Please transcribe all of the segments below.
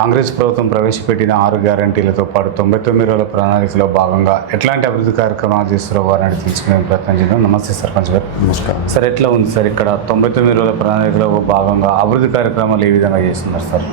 కాంగ్రెస్ ప్రభుత్వం ప్రవేశపెట్టిన 6 గ్యారంటీలతో పాటు 99 రోజుల ప్రణాళికలో భాగంగా ఎట్లాంటి అభివృద్ధి కార్యక్రమాలు చేస్తున్నారో వారిని తెలుసుకునే ప్రయత్నం చేద్దాం. నమస్తే సర్పంచ్ గారు. నమస్కారం సార్, ఎట్లా ఉంది సార్ ఇక్కడ 99 రోజుల ప్రణాళికలో భాగంగా అభివృద్ధి కార్యక్రమాలు ఏ విధంగా చేస్తున్నారు సార్?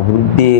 అభివృద్ధి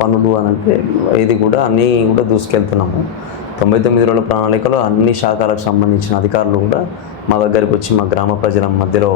పనులు అని అంటే ఇది కూడా అన్నీ కూడా దూసుకెళ్తున్నాము. 99 రోజుల ప్రణాళికలో అన్ని శాఖలకు సంబంధించిన అధికారులు కూడా మా దగ్గరికి వచ్చి మా గ్రామ ప్రజల మధ్యలో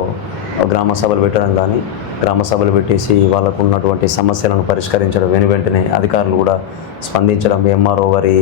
గ్రామ సభలు పెట్టడం కానీ, గ్రామ సభలు పెట్టేసి వాళ్ళకు ఉన్నటువంటి సమస్యలను పరిష్కరించడం, వెంటనే అధికారులు కూడా స్పందించడం, ఎంఆర్ఓ గారి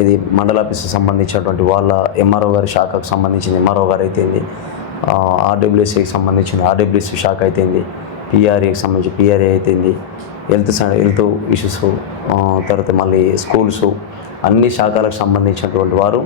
ఇది మండల ఆఫీస్కి సంబంధించినటువంటి వాళ్ళ ఎంఆర్ఓ గారి శాఖకు సంబంధించిన ఎంఆర్ఓ గారు అయితేంది, ఆర్డబ్ల్యూఎస్సికి సంబంధించిన ఆర్డబ్ల్యూఎస్సి శాఖ అయితేంది, పిఆర్ఏకి సంబంధించి పిఆర్ఏ అయితేంది, హెల్త్ ఇష్యూస్, తర్వాత మళ్ళీ స్కూల్స్, అన్ని శాఖలకు సంబంధించినటువంటి వారు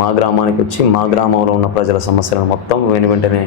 మా గ్రామానికి వచ్చి మా గ్రామంలో ఉన్న ప్రజల సమస్యలను మొత్తం వెంటనే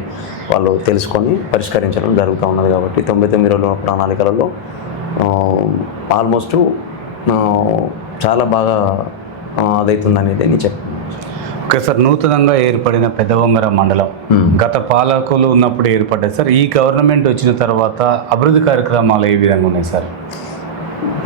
వాళ్ళు తెలుసుకొని పరిష్కరించడం జరుగుతూ ఉన్నది. కాబట్టి 99 రోజుల ప్రణాళికలలో ఆల్మోస్ట్ చాలా బాగా అదవుతుందనేది నేను చెప్తాను. ఓకే సార్, నూతనంగా ఏర్పడిన పెద్దవంగర మండలం గత పాలకులు ఉన్నప్పుడు ఏర్పడ్డాయి సార్. ఈ గవర్నమెంట్ వచ్చిన తర్వాత అభివృద్ధి కార్యక్రమాలు ఏ విధంగా ఉన్నాయి సార్?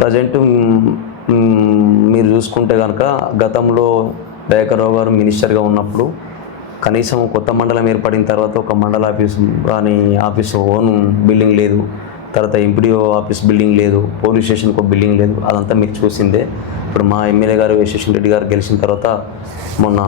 ప్రజెంట్ మీరు చూసుకుంటే కనుక గతంలో దయాకర్రావు గారు మినిస్టర్గా ఉన్నప్పుడు కనీసం కొత్త మండలం ఏర్పడిన తర్వాత ఒక మండల ఆఫీసు కానీ ఆఫీసు ఓన్ బిల్డింగ్ లేదు, తర్వాత ఎంపీడీఓ ఆఫీస్ బిల్డింగ్ లేదు, పోలీస్ స్టేషన్కి ఒక బిల్డింగ్ లేదు. అదంతా మీరు చూసిందే. ఇప్పుడు మా ఎమ్మెల్యే గారు యశస్విని రెడ్డి గారు గెలిచిన తర్వాత మొన్న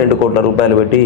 2 కోట్ల రూపాయలు పెట్టి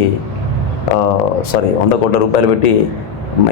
100 కోట్ల రూపాయలు పెట్టి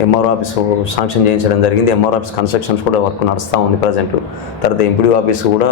ఎంఆర్ఓ ఆఫీసు శాంక్షన్ చేయించడం జరిగింది. ఎంఆర్ఓ ఆఫీస్ కన్స్ట్రక్షన్స్ కూడా వర్క్ నడుస్తూ ఉంది ప్రజెంట్. తర్వాత ఎంపీడీఓ ఆఫీస్ కూడా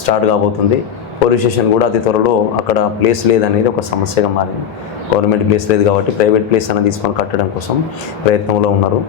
స్టార్ట్ కాబోతుంది. పోలీస్ స్టేషన్ కూడా అతి త్వరలో అక్కడ ప్లేస్ లేదనేది ఒక సమస్యగా మారింది. గవర్నమెంట్ ప్లేస్ లేదు కాబట్టి ప్రైవేట్ ప్లేస్ అనేది తీసుకొని కట్టడం కోసం ప్రయత్నంలో ఉన్నారు.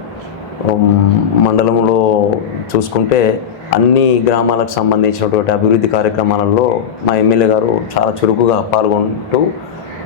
మండలంలో చూసుకుంటే అన్ని గ్రామాలకు సంబంధించినటువంటి అభివృద్ధి కార్యక్రమాలలో మా ఎమ్మెల్యే గారు చాలా చురుకుగా పాల్గొంటూ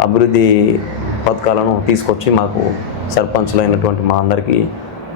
అభివృద్ధి పథకాలను తీసుకొచ్చి మాకు సర్పంచులైనటువంటి మా అందరికీ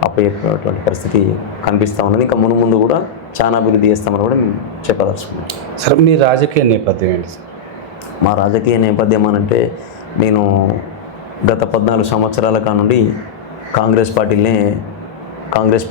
అప్పయ్యేటువంటి పరిస్థితి కనిపిస్తూ ఉన్నది. ఇంకా ముందు కూడా చాలా అభివృద్ధి చేస్తామని కూడా మేము చెప్పదలుచుకున్నాం. సార్, మీ రాజకీయ నేపథ్యం ఏంటి సార్? మా రాజకీయ నేపథ్యం అనంటే నేను గత 14 సంవత్సరాల కానుండి కాంగ్రెస్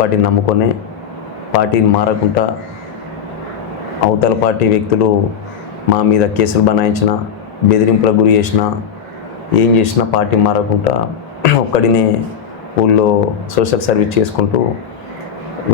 పార్టీని నమ్ముకొని పార్టీని మారకుండా అవతల పార్టీ వ్యక్తులు మా మీద కేసులు బనాయించిన, బెదిరింపులకు గురి చేసిన, ఏం చేసినా పార్టీ మారకుండా ఒక్కడినే ఊళ్ళో సోషల్ సర్వీస్ చేసుకుంటూ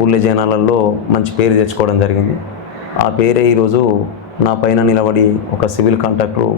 ఊళ్ళో జనాలలో మంచి పేరు తెచ్చుకోవడం జరిగింది. ఆ పేరే ఈరోజు నా పైన నిలబడి ఒక సివిల్ కాంట్రాక్టరు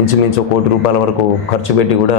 ఇంచుమించు 1 కోటి రూపాయల వరకు ఖర్చు పెట్టి కూడా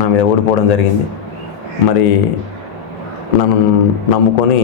నా మీద ఓడిపోవడం జరిగింది. మరి నన్ను నమ్ముకొని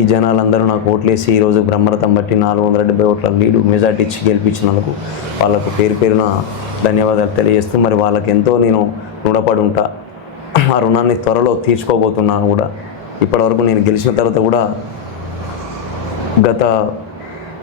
ఈ జనాలందరూ నాకు ఓట్లేసి ఈరోజు బ్రహ్మరథం బట్టి 470 ఓట్ల లీడు మెజార్టీ ఇచ్చి గెలిపించినందుకు వాళ్ళకు పేరున ధన్యవాదాలు తెలియజేస్తూ, మరి వాళ్ళకి ఎంతో నేను రుణపడి ఉంటా. ఆ రుణాన్ని త్వరలో తీర్చుకోబోతున్నాను కూడా. ఇప్పటివరకు నేను గెలిచిన తర్వాత కూడా గత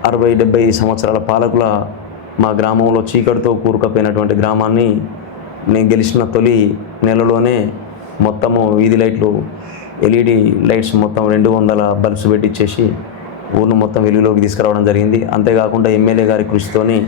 60-70 సంవత్సరాల పాలకుల మా గ్రామంలో చీకటితో కూరుకుపోయినటువంటి గ్రామాన్ని నేను గెలిచిన తొలి నెలలోనే మొత్తము వీధి లైట్లు, ఎల్ఈడి లైట్స్ మొత్తం 200 బల్బ్స్ పెట్టించేసి ఊరిని మొత్తం వెలుగులోకి తీసుకురావడం జరిగింది. అంతేకాకుండా ఎమ్మెల్యే గారి కృషితోని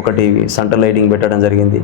ఒకటి సెంట్రల్ లైటింగ్ పెట్టడం జరిగింది.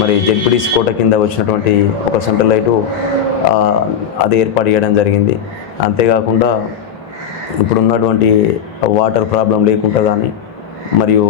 మరి జెడ్పీటీసీ కోట కింద వచ్చినటువంటి ఒక సెంట్రల్ లైటు అది ఏర్పాటు చేయడం జరిగింది. అంతేకాకుండా ఇప్పుడున్నటువంటి వాటర్ ప్రాబ్లం లేకుండా కానీ, మరియు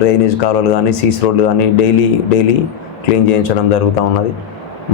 డ్రైనేజ్ కాలువలు కానీ, సీసీ రోడ్లు కానీ డైలీ క్లీన్ చేయించడం జరుగుతూ ఉన్నది.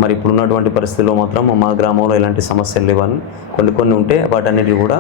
మరి ఇప్పుడున్నటువంటి పరిస్థితుల్లో మాత్రం మా గ్రామంలో ఎలాంటి సమస్యలు లేవని, కొన్ని ఉంటే వాటన్నిటిని కూడా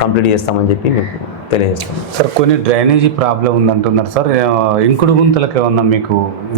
కంప్లీట్ చేస్తామని చెప్పి మీకు తెలియజేస్తాం. సార్, కొన్ని డ్రైనేజీ ప్రాబ్లం ఉందంటున్నారు సార్. ఇంకుడు గుంతలకు ఏమన్నా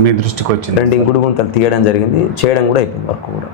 మీ దృష్టికి వచ్చింది? 2 ఇంకుడు గుంతలు తీయడం జరిగింది, చేయడం కూడా అయిపోయింది వర్క్ కూడా.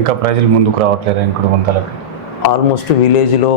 ఇంకా ప్రజలు ముందుకు రావట్లేదు ఇంకుడు గుంతలకు? ఆల్మోస్ట్ విలేజ్లో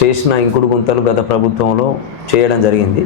చేసిన ఇంకుడు గుంతలు గత ప్రభుత్వంలో చేయడం జరిగింది.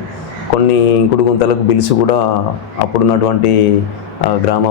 కొన్ని ఇంకుడు గుంతలకు బిల్స్ కూడా అప్పుడున్నటువంటి గ్రామ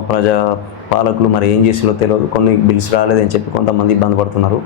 పాలకులు మరి ఏం చేసిలో తెలియదు, కొన్ని బిల్స్ రాలేదని చెప్పి కొంతమంది ఇబ్బంది పడుతున్నారు.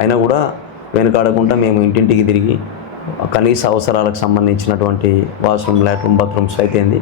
అయినా కూడా వెనుకాడకుండా మేము ఇంటింటికి తిరిగి కనీస అవసరాలకు సంబంధించినటువంటి వాష్రూమ్, లాట్రూమ్, బాత్రూమ్స్ అయితేంది,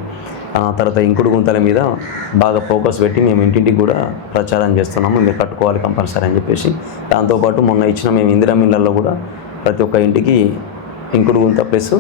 తర్వాత ఇంకుడు గుంతల మీద బాగా ఫోకస్ పెట్టి మేము ఇంటింటికి కూడా ప్రచారం చేస్తున్నాము. మీరు కట్టుకోవాలి కంపల్సరీ అని చెప్పేసి. దాంతోపాటు మొన్న ఇచ్చిన మేము ఇందిరా మిల్లలో కూడా ప్రతి ఒక్క ఇంటికి ఇంకుడు గుంత ప్లస్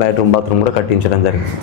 లాట్రూమ్, బాత్రూమ్ కూడా కట్టించడం జరిగింది.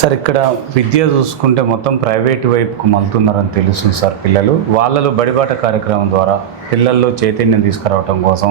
సార్ ఇక్కడ విద్య చూసుకుంటే మొత్తం ప్రైవేట్ వైపుకు మలుతున్నారని తెలుస్తుంది సార్ పిల్లలు. వాళ్ళలో బడిబాట కార్యక్రమం ద్వారా పిల్లల్లో చైతన్యం తీసుకురావడం కోసం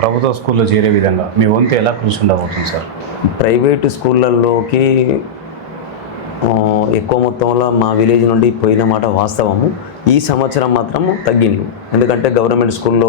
ప్రభుత్వ స్కూల్లో చేరే విధంగా మీ వంతు ఎలా కృషి ఉండబోతుంది సార్? ప్రైవేటు స్కూళ్ళల్లోకి ఎక్కువ మొత్తంలో మా విలేజ్ నుండి పోయిన మాట వాస్తవము. ఈ సంవత్సరం మాత్రం తగ్గిండు. ఎందుకంటే గవర్నమెంట్ స్కూల్లో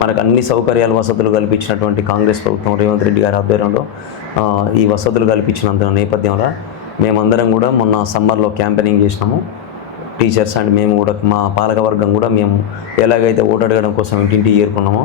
మనకు అన్ని సౌకర్యాలు వసతులు కల్పించినటువంటి కాంగ్రెస్ ప్రభుత్వం రేవంత్ రెడ్డి గారి ఆధ్వర్యంలో ఈ వసతులు కల్పించినంత నేపథ్యంలో మేమందరం కూడా మొన్న సమ్మర్లో క్యాంపెయినింగ్ చేసినాము. టీచర్స్ అండ్ మేము కూడా మా పాలకవర్గం కూడా మేము ఎలాగైతే ఓటు అడగడం కోసం ఇంటింటికి చేరుకున్నామో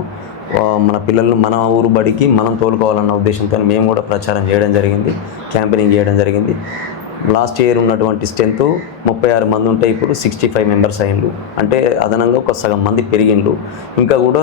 మన పిల్లలను మన ఊరు బడికి మనం తోలుకోవాలన్న ఉద్దేశంతో మేము కూడా ప్రచారం చేయడం జరిగింది, క్యాంపెయినింగ్ చేయడం జరిగింది. లాస్ట్ ఇయర్ ఉన్నటువంటి స్ట్రెంత్ 36 మంది ఉంటే ఇప్పుడు 65 మెంబర్స్ అయ్యిండు. అంటే అదనంగా ఒక సగం మంది పెరిగిండ్రు. ఇంకా కూడా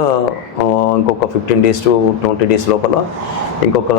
ఇంకొక 15 days to 20 days లోపల ఇంకొక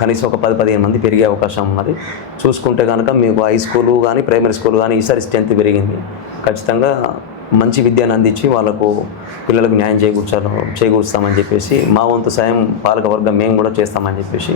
కనీసం ఒక 10-15 మంది పెరిగే అవకాశం ఉన్నది. చూసుకుంటే కనుక మీకు హై స్కూలు కానీ ప్రైమరీ స్కూల్ కానీ ఈసారి స్ట్రెంత్ పెరిగింది. ఖచ్చితంగా మంచి విద్యను అందించి వాళ్ళకు పిల్లలకు న్యాయం చేకూరుస్తామని చెప్పేసి మా వంతు సాయం పాలకవర్గం మేము కూడా చేస్తామని చెప్పేసి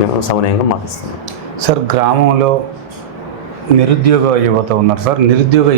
మేము సమన్వయంగా మాటిస్తున్నాం. సార్ గ్రామంలో నిరుద్యోగ యువత ఉన్నారు సార్. నిరుద్యోగ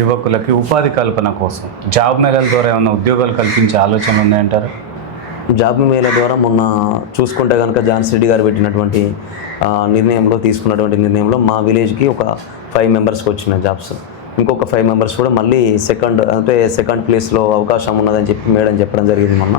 యువకులకి ఉపాధి కల్పన కోసం జాబ్ మేళాల ద్వారా ఏమైనా ఉద్యోగాలు కల్పించే ఆలోచనలు ఉన్నాయంటారు? జాబ్ మేళా ద్వారా మొన్న చూసుకుంటే కనుక జాన్సీ రెడ్డి గారు పెట్టినటువంటి తీసుకున్నటువంటి నిర్ణయంలో మా విలేజ్కి ఒక 5 మెంబర్స్కి వచ్చిన జాబ్స్. ఇంకొక 5 మెంబర్స్ కూడా మళ్ళీ సెకండ్ ప్లేస్లో అవకాశం ఉన్నదని చెప్పి మేడం చెప్పడం జరిగింది మొన్న.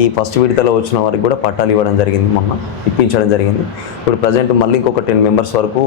ఈ ఫస్ట్ విడతలో వచ్చిన వారికి కూడా పట్టాలు ఇవ్వడం జరిగింది, మొన్న ఇప్పించడం జరిగింది. ఇప్పుడు ప్రజెంట్ మళ్ళీ ఇంకొక 10 మెంబర్స్ వరకు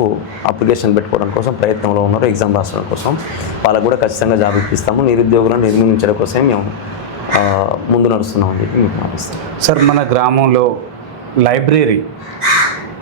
అప్లికేషన్ పెట్టుకోవడం కోసం ప్రయత్నంలో ఉన్నారు, ఎగ్జామ్ రాసడం కోసం. వాళ్ళకు కూడా ఖచ్చితంగా జాబ్ ఇప్పిస్తాము. నిరుద్యోగులను నిర్మించడం కోసం మేము ముందు నడుస్తున్నామని చెప్పి మీకు మాటిస్తాం. సార్ మన గ్రామంలో లైబ్రరీ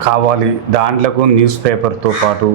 కావాలి, దాంట్లోకి న్యూస్ పేపర్తో పాటు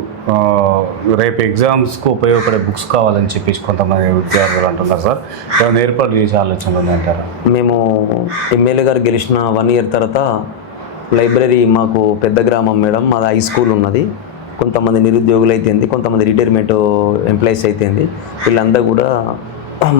రేపు ఎగ్జామ్స్కు ఉపయోగపడే బుక్స్ కావాలని చెప్పేసి కొంతమంది విద్యార్థులు అంటున్నారు సార్. ఏమైనా ఏర్పాటు చేసే ఆలోచనలు ఉన్నాయంటారా? మేము ఎమ్మెల్యే గారు గెలిచిన 1 year తర్వాత లైబ్రరీ మాకు పెద్ద గ్రామం మేడం, మాది హై స్కూల్ ఉన్నది. కొంతమంది నిరుద్యోగులు అయితేంది, కొంతమంది రిటైర్మెంట్ ఎంప్లాయీస్ అయితేంది, వీళ్ళందరూ కూడా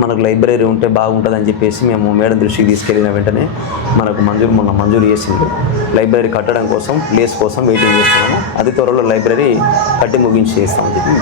మనకు లైబ్రరీ ఉంటే బాగుంటుందని చెప్పేసి మేము మేడం దృష్టికి తీసుకెళ్ళిన వెంటనే మనకు మంజూరు చేసింది. లైబ్రరీ కట్టడం కోసం ప్లేస్ కోసం వెయిటింగ్ చేస్తున్నాము. అతి త్వరలో లైబ్రరీ కట్టి ముగించి చేస్తామని చెప్పి.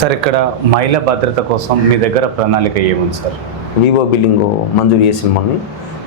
సార్ ఇక్కడ మహిళా భద్రత కోసం మీ దగ్గర ప్రణాళిక ఏముంది సార్? వివో బిల్డింగ్ మంజూరు చేసిన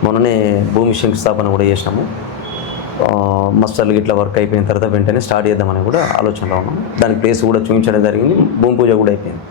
మొన్ననే భూమి శంకుస్థాపన కూడా చేసినాము. మస్టర్లు ఇట్లా వర్క్ అయిపోయిన తర్వాత వెంటనే స్టార్ట్ చేద్దామని కూడా ఆలోచనలో ఉన్నాము. దానికి ప్లేస్ కూడా చూపించడం జరిగింది, భూమి పూజ కూడా అయిపోయింది.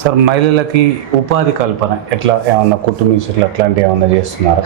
సార్ మహిళలకి ఉపాధి కల్పన ఎట్లా, ఏమన్నా కుట్టు మిషన్లు అట్లాంటివి ఏమన్నా చేస్తున్నారా?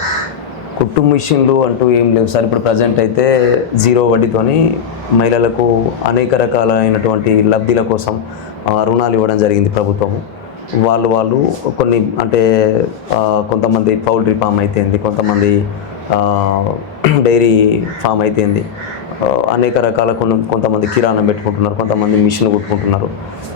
కుట్టు మిషన్లు అంటూ ఏం లేవు సార్. ఇప్పుడు ప్రజెంట్ అయితే 0 వడ్డీతోని మహిళలకు అనేక రకాలైనటువంటి లబ్ధిల కోసం రుణాలు ఇవ్వడం జరిగింది ప్రభుత్వము. వాళ్ళు కొన్ని అంటే కొంతమంది పౌల్ట్రీ ఫామ్ అయితేంది, కొంతమంది డైరీ ఫామ్ అయితేంది, అనేక రకాల కొంతమంది కిరాణం పెట్టుకుంటున్నారు, కొంతమంది మిషన్ కుట్టుకుంటున్నారు.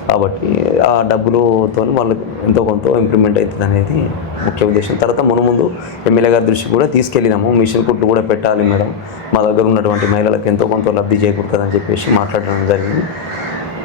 కాబట్టి ఆ డబ్బులతో వాళ్ళు ఎంతో కొంత ఇంప్రూవ్మెంట్ అవుతుంది అనేది ముఖ్య ఉద్దేశం. తర్వాత ముందు ఎమ్మెల్యే గారి దృష్టి కూడా తీసుకెళ్ళినాము. మిషన్ కుట్టు కూడా పెట్టాలి మేడం, మా దగ్గర ఉన్నటువంటి మహిళలకు ఎంతో కొంత లబ్ధి చేకూరుతుందని చెప్పేసి మాట్లాడడం జరిగింది.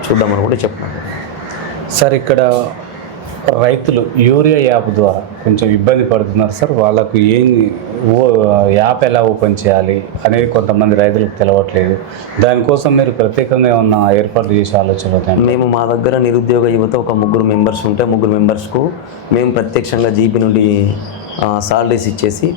చూద్దామని కూడా చెప్పినాను. సార్ ఇక్కడ రైతులు యూరియా యాప్ ద్వారా కొంచెం ఇబ్బంది పడుతున్నారు సార్. వాళ్ళకు యాప్ ఎలా ఓపెన్ చేయాలి అనేది కొంతమంది రైతులకు తెలవట్లేదు. దానికోసం మీరు ప్రత్యేకంగా ఏమన్నా ఏర్పాట్లు చేసే ఆలోచన ఉంటాయి? మేము మా దగ్గర నిరుద్యోగ యువత ఒక 3 మెంబర్స్ ఉంటే 3 మెంబర్స్కు మేము ప్రత్యక్షంగా జీపీ నుండి సాలరీస్ ఇచ్చేసి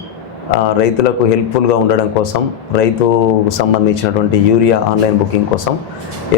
రైతులకు హెల్ప్ఫుల్గా ఉండడం కోసం రైతుకు సంబంధించినటువంటి యూరియా ఆన్లైన్ బుకింగ్ కోసం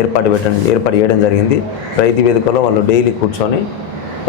ఏర్పాటు చేయడం జరిగింది. రైతు వేదికలో వాళ్ళు డైలీ కూర్చొని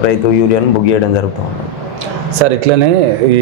రైతు యూరియాను బుక్ చేయడం జరుగుతుంది. సార్ ఇట్లనే ఈ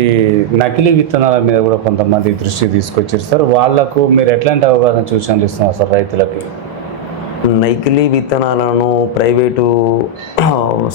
నకిలీ విత్తనాల మీద కూడా కొంతమంది దృష్టి తీసుకొచ్చారు సార్. వాళ్ళకు మీరు ఎట్లాంటి అవగాహన సూచనలు ఇస్తున్నారు సార్ రైతులకి? నకిలీ విత్తనాలను ప్రైవేటు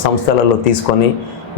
సంస్థలలో తీసుకొని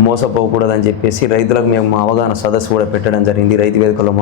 మోసపోకూడదని చెప్పేసి రైతులకు మేము అవగాహన సదస్సు కూడా పెట్టడం జరిగింది రైతు వేదికలో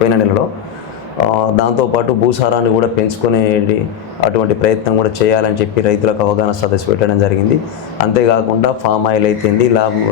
పోయిన నెలలో. దాంతోపాటు భూసారాన్ని కూడా పెంచుకునే అటువంటి ప్రయత్నం కూడా చేయాలని చెప్పి రైతులకు అవగాహన సదస్సు పెట్టడం జరిగింది. అంతేకాకుండా ఫామ్ ఆయిల్ అయితేంది,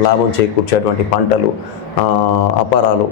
లాభం చేకూర్చేటువంటి పంటలు, అపారాలు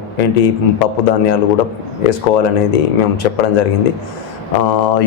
పప్పు ధాన్యాలు కూడా వేసుకోవాలనేది మేము చెప్పడం జరిగింది.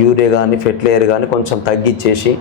యూరియా కానీ ఫెర్టిలైజర్ కానీ కొంచెం తగ్గించేసి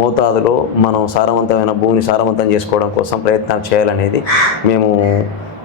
మోతాదులో మనం సారవంతమైన భూమిని సారవంతం చేసుకోవడం కోసం ప్రయత్నాలు చేయాలనేది మేము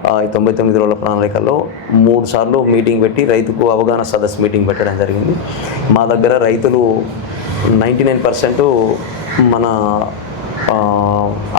ఈ 99 రోజుల ప్రణాళికల్లో 3 సార్లు మీటింగ్ పెట్టి రైతుకు అవగాహన సదస్సు మీటింగ్ పెట్టడం జరిగింది. మా దగ్గర రైతులు 99% మన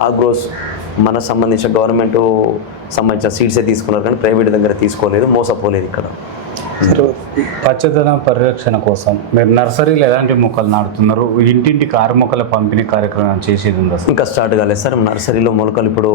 ఆగ్రోస్ మన సంబంధించిన గవర్నమెంట్ సంబంధించిన సీడ్సే తీసుకున్నారు, కానీ ప్రైవేట్ దగ్గర తీసుకోలేదు, మోసపోలేదు. ఇక్కడ పచ్చదనం పరిరక్షణ కోసం మీరు నర్సరీలో ఎలాంటి మొక్కలు నాటుతున్నారు? ఇంటింటికి 6 మొక్కల పంపిణీ కార్యక్రమం చేసేది ఉందా? ఇంకా స్టార్ట్ కాలేదు సార్. నర్సరీలో మొలకలు ఇప్పుడు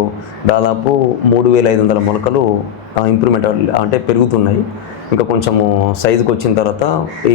దాదాపు 3500 మొలకలు ఇంప్రూవ్మెంట్ అంటే పెరుగుతున్నాయి. ఇంకా కొంచెము సైజుకి వచ్చిన తర్వాత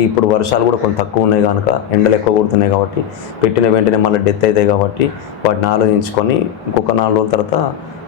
ఇప్పుడు వర్షాలు కూడా కొంచెం తక్కువ ఉన్నాయి కనుక, ఎండలు ఎక్కువ కొడుతున్నాయి కాబట్టి, పెట్టిన వెంటనే మళ్ళీ డెత్ అవుతాయి కాబట్టి వాటిని ఆలోచించుకొని ఇంకొక 4 రోజుల తర్వాత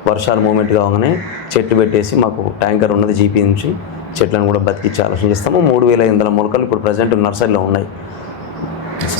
వర్షాలు మూమెంట్ కాగానే చెట్లు పెట్టేసి, మాకు ట్యాంకర్ ఉన్నది జీపీ నుంచి, చెట్లను కూడా బతికించి ఆలోచన చేస్తాము. 3500 మొలకలు ఇప్పుడు ప్రజెంట్ నర్సరీలో ఉన్నాయి.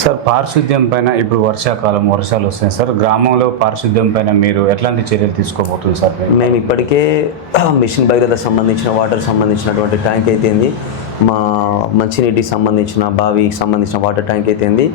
సార్ పారిశుద్ధ్యం పైన ఇప్పుడు వర్షాకాలం వర్షాలు వస్తున్నాయి సార్, గ్రామంలో పారిశుద్ధ్యం పైన మీరు ఎట్లాంటి చర్యలు తీసుకోబోతుంది సార్? మేము ఇప్పటికే మిషన్ భగీరథ సంబంధించిన వాటర్ సంబంధించినటువంటి ట్యాంక్ అయితేంది, మా మంచినీటికి సంబంధించిన బావికి సంబంధించిన వాటర్ ట్యాంక్ అయితేంది,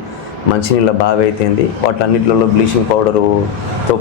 మంచినీళ్ళ బావి అయితేంది, వాటిలన్నింటిలో బ్లీచింగ్ పౌడరుతో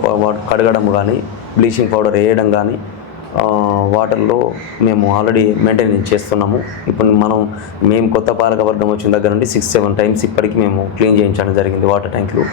కడగడం కానీ, బ్లీచింగ్ పౌడర్ వేయడం కానీ వాటర్లో మేము ఆల్రెడీ మెయింటైన్ చేస్తున్నాము. ఇప్పుడు మేము కొత్త పాలకవర్గం వచ్చిన దగ్గర నుండి 6-7 టైమ్స్ ఇప్పటికీ మేము క్లీన్ చేయించడం జరిగింది వాటర్ ట్యాంకులు.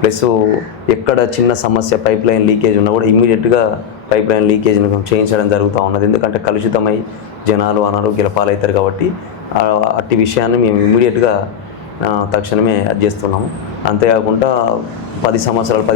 ప్లస్ ఎక్కడ చిన్న సమస్య పైప్ లైన్ లీకేజ్ ఉన్నా కూడా ఇమ్మీడియట్గా పైప్ లైన్ లీకేజ్ని చేయించడం జరుగుతూ ఉన్నది. ఎందుకంటే కలుషితమై జనాలు అనారోగ్యాల పాలవుతారు కాబట్టి అట్టి విషయాన్ని మేము ఇమ్మీడియట్గా తక్షణమే అది చేస్తున్నాము. అంతేకాకుండా 15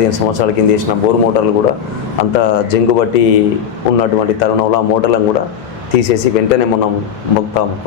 సంవత్సరాల కింద వేసిన బోర్ మోటార్లు కూడా అంత జంగు బట్టి ఉన్నటువంటి తరుణంలో ఆ మోటార్లను కూడా తీసేసి వెంటనే మనం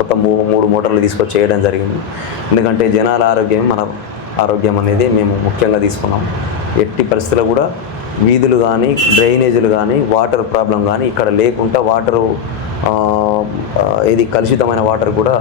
కొత్త 3 మోటార్లు తీసుకొచ్చి వేయడం జరిగింది. ఎందుకంటే జనాల ఆరోగ్యం మన ఆరోగ్యం అనేది మేము ముఖ్యంగా తీసుకున్నాం. ఎట్టి పరిస్థితుల్లో కూడా వీధులు కానీ, డ్రైనేజీలు కానీ, వాటర్ ప్రాబ్లం కానీ ఇక్కడ లేకుండా, వాటరు ఇది కలుషితమైన వాటర్ కూడా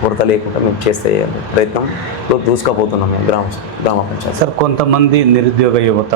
కొరత లేకుండా మేము చేసే ప్రయత్నంలో దూసుకుపోతున్నాం మేము గ్రామ పంచాయతీ. సార్ కొంతమంది నిరుద్యోగ యువత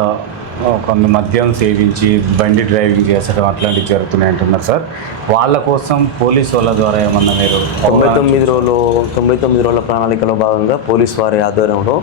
కొన్ని మద్యం సేవించి బండి డ్రైవింగ్ చేసడం అట్లాంటివి జరుగుతున్నాయి అంటున్నారు సార్, వాళ్ళ కోసం పోలీసు వాళ్ళ ద్వారా ఏమన్నా మీరు 99 రోజుల ప్రణాళికలో భాగంగా పోలీసు వారి ఆధ్వర్యంలో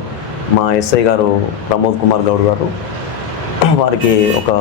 మా ఎస్ఐ గారు ప్రమోద్ కుమార్ గౌడ్ గారు వారికి ఒక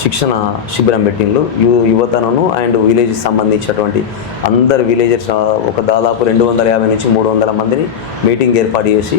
శిక్షణ శిబిరం పెట్టిండ్రు. యువతను అండ్ విలేజ్కి సంబంధించినటువంటి అందరు విలేజర్స్ ఒక దాదాపు 250 నుంచి 300 మందిని మీటింగ్ ఏర్పాటు చేసి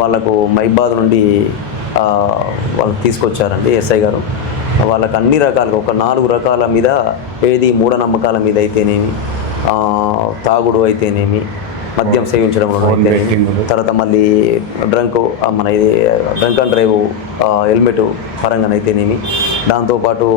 వాళ్ళకు మైబాద్ నుండి వాళ్ళు తీసుకొచ్చారండి ఎస్ఐ గారు. వాళ్ళకు అన్ని రకాలుగా ఒక 4 రకాల మీద, ఏది మూఢనమ్మకాల మీద అయితేనేమి, తాగుడు అయితేనేమి, మద్యం సేవించడంలో అయితేనేమి, తర్వాత మళ్ళీ డ్రంక్ అండ్ డ్రైవ్ హెల్మెట్ పరంగానైతేనేమి, దాంతోపాటు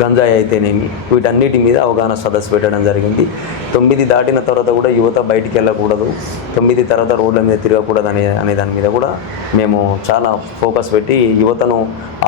గంజాయి అయితేనేమి, వీటన్నిటి మీద అవగాహన సదస్సు పెట్టడం జరిగింది. 9 దాటిన తర్వాత కూడా యువత బయటికి వెళ్ళకూడదు, 9 తర్వాత రోడ్ల మీద తిరగకూడదు అనే దాని మీద కూడా మేము చాలా ఫోకస్ పెట్టి యువతను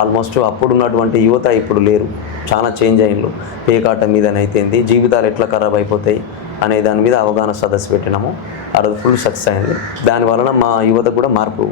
ఆల్మోస్ట్ అప్పుడున్నటువంటి యువత ఇప్పుడు లేరు, చాలా చేంజ్ అయ్యిండ్రు. పేకాట మీదనైతేంది, జీవితాలు ఎట్లా ఖరాబ్ అయిపోతాయి అనే దాని మీద అవగాహన సదస్సు పెట్టినాము. ఆ రోజు ఫుల్ సక్సెస్ అయింది. దానివలన మా యువత కూడా మార్పు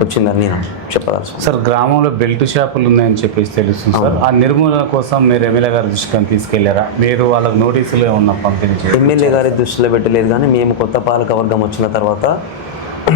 వచ్చిందని నేను చెప్పగలను సార్. గ్రామంలో బెల్ట్ షాపులు ఉన్నాయని చెప్పేసి తెలుస్తుంది సార్, ఆ నిర్మూలన కోసం మీరు ఎమ్మెల్యే గారి దృష్టికి తీసుకెళ్లారా? మీరు వాళ్ళకి నోటీసులు ఏమన్నా పంపిణీ చేయాలి? ఎమ్మెల్యే గారి దృష్టిలో పెట్టలేదు, కానీ మేము కొత్త పాలకవర్గం వచ్చిన తర్వాత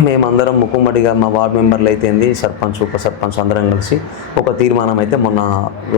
మేమందరం ముక్కుమ్మడిగా మా వార్డు మెంబర్లు అయితేంది, సర్పంచ్ ఉప సర్పంచ్ అందరం కలిసి ఒక తీర్మానం అయితే మొన్న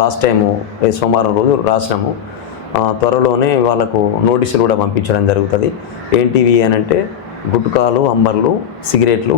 లాస్ట్ టైము సోమవారం రోజు రాసినాము. త్వరలోనే వాళ్ళకు నోటీసులు కూడా పంపించడం జరుగుతుంది. ఏంటివి అని అంటే గుట్కాలు, అంబర్లు, సిగరెట్లు,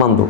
మందు,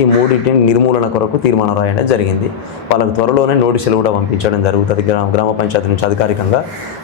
ఈ 3 నిర్మూలన కొరకు తీర్మానం రాయడం జరిగింది. వాళ్ళకు త్వరలోనే నోటీసులు కూడా పంపించడం జరుగుతుంది గ్రామ పంచాయతీ నుంచి అధికారికంగా.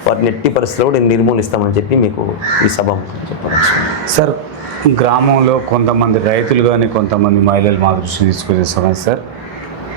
వాటిని ఎట్టి పరిస్థితుల్లో కూడా నిర్మూలిస్తామని చెప్పి మీకు ఈ సభ చెప్పవచ్చు సార్. గ్రామంలో కొంతమంది రైతులు కానీ కొంతమంది మహిళలు మా దృష్టి తీసుకొచ్చే సమస్య సార్,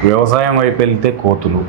వ్యవసాయం వైపు వెళ్తే కోతులు,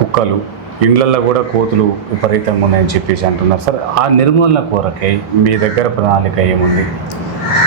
కుక్కలు, ఇండ్లల్లో కూడా కోతులు విపరీతంగా ఉన్నాయని చెప్పేసి అంటున్నారు సార్. ఆ నిర్మూలన కొరకై మీ దగ్గర ప్రణాళిక ఏముంది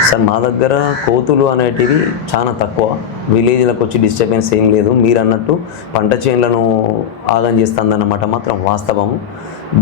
సార్? మా దగ్గర కోతులు అనేటివి చాలా తక్కువ, విలేజ్లకు వచ్చి డిస్టర్బెన్స్ ఏం లేదు. మీరు అన్నట్టు పంట చేనులను ఆగం చేస్తుందన్నమాట మాత్రం వాస్తవము.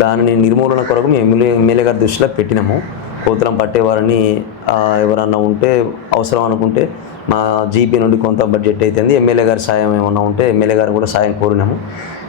దానిని నిర్మూలన కొరకు మేము ఎమ్మెల్యే గారి దృష్టిలో పెట్టినాము. కోతులను పట్టేవారిని ఎవరన్నా ఉంటే అవసరం అనుకుంటే మా జీపీ నుండి కొంత బడ్జెట్ అయితేంది, ఎమ్మెల్యే గారి సాయం ఏమన్నా ఉంటే ఎమ్మెల్యే గారు కూడా సాయం కోరినాము.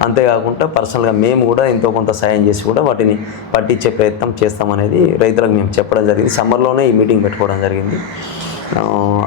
అంతేకాకుండా పర్సనల్గా మేము కూడా ఎంతో కొంత సాయం చేసి కూడా వాటిని పట్టించే ప్రయత్నం చేస్తామనేది రైతులకు మేము చెప్పడం జరిగింది. సమ్మర్లోనే ఈ మీటింగ్ పెట్టుకోవడం జరిగింది.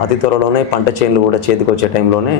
అతి త్వరలోనే పంట చేనులు కూడా చేతికి వచ్చే టైంలోనే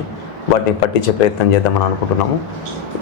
వాటిని పట్టించే ప్రయత్నం చేద్దామని అనుకుంటున్నాము.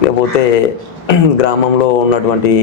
లేకపోతే గ్రామంలో ఉన్నటువంటి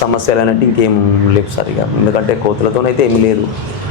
సమస్యలు అనేవి ఇంకేం లేవు సార్. ఇక ఎందుకంటే కోతులతోనైతే ఏమీ లేదు.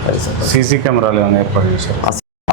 అది సార్ సీసీ కెమెరాలు ఏమైనా ఏర్పాటు చేశారు?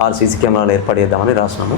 6 సీసీ కెమెరాలు ఏర్పాటు చేద్దామని రాసినాము.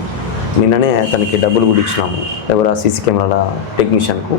నిన్ననే అతనికి డబ్బులు కూడా ఇచ్చినాము. ఎవరు ఆ సీసీ కెమెరాల టెక్నీషియన్కు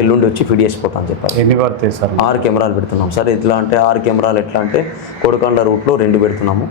ఎల్లుండి వచ్చి ఫిట్ చేసిపోతాను చెప్పారు. ఎన్ని పడతాయి సార్? 6 కెమెరాలు పెడుతున్నాం సార్. ఎట్లా అంటే 6 కెమెరాలు ఎట్లా అంటే కొడకొండ రూట్లో 2 పెడుతున్నాము,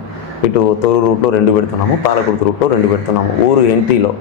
ఇటు తొర్రూరు రూట్లో 2 పెడుతున్నాము, పాలకుర్తి రూట్లో 2 పెడుతున్నాము. ఊరు ఎంట్రీలో,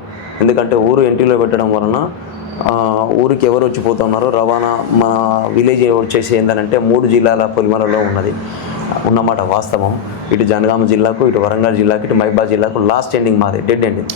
ఎందుకంటే ఊరు ఎంట్రీలో పెట్టడం వలన ఊరికి ఎవరు వచ్చిపోతున్నారో రవాణా మా విలేజ్ వచ్చేసి ఏంటంటే 3 జిల్లాల పొలిమలలో ఉన్నమాట వాస్తవం. ఇటు జనగామ జిల్లాకు, ఇటు వరంగల్ జిల్లాకు, ఇటు మహబూబాబాద్ జిల్లాకు లాస్ట్ ఎండింగ్ మాది, డెడ్ ఎండింగ్.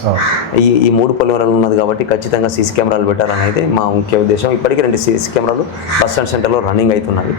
ఈ 3 పొలిమరాలు ఉన్నది కాబట్టి ఖచ్చితంగా సీసీ కెమెరాలు పెట్టాలనేది మా ముఖ్య ఉద్దేశం. ఇప్పటికీ 2 సీసీ కెమెరాలు బస్ స్టాండ్ సెంటర్లో రన్నింగ్ అవుతున్నవి.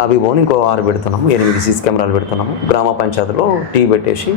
అవి పోని ఇంకో 6 పెడుతున్నాము, 8 సీసీ కెమెరాలు పెడుతున్నాము. గ్రామ పంచాయతీలో టీ పెట్టేసి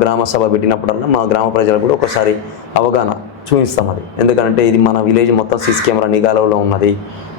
గ్రామ సభ పెట్టినప్పుడల్లా మా గ్రామ ప్రజలకు కూడా ఒకసారి అవగాహన చూపిస్తాం. అది ఎందుకంటే ఇది మన విలేజ్ మొత్తం సీసీ కెమెరా నిఘాలో ఉన్నది,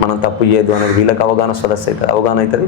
మనం తప్పు చేయొద్దు అనేది వీళ్ళకి అవగాహన అవుతుంది.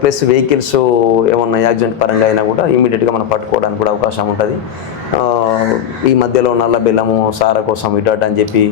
ప్లస్ వెహికల్స్ ఏమన్నా యాక్సిడెంట్ పరంగా అయినా కూడా ఇమీడియట్గా మనం పట్టుకోవడానికి కూడా అవకాశం ఉంటుంది. ఈ మధ్యలో నల్ల బెల్లము సారా కోసం ఇటు అని చెప్పి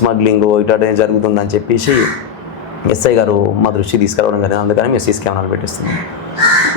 స్మగ్లింగ్ ఇటు జరుగుతుందని చెప్పేసి ఎస్ఐ గారు మా దృష్టి తీసుకురావడం జరిగింది. అందుకని మేము సీసీ కెమెరాలు పెట్టిస్తున్నాం.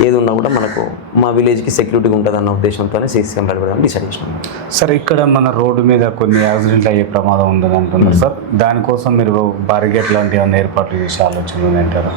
ఏది ఉన్నా కూడా మనకు మా విలేజ్కి సెక్యూరిటీగా ఉంటుందన్న ఉద్దేశంతోనే సీసీ కెమెరాలు పెడదామని డిసైడ్ చేసినాం. సార్, ఇక్కడ మన రోడ్డు మీద కొన్ని యాక్సిడెంట్లు అయ్యే ప్రమాదం ఉందని అంటున్నారు సార్. దానికోసం మీరు బారిగేట్ లాంటి ఏమైనా ఏర్పాట్లు చేసే ఆలోచన ఉందంటారా?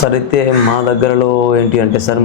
సార్, అయితే మా దగ్గరలో ఏంటి అంటే సార్,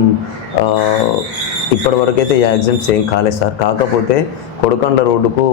ఇప్పటివరకు అయితే యాక్సిడెంట్స్ ఏం కాలేదు సార్. కాకపోతే కొడకొండ రోడ్డుకు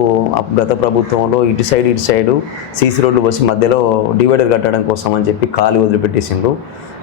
గత ప్రభుత్వంలో ఇటు సైడు సీసీ రోడ్లు వచ్చి మధ్యలో డివైడర్ కట్టడం కోసం అని చెప్పి ఖాళీ వదిలిపెట్టేసిండు.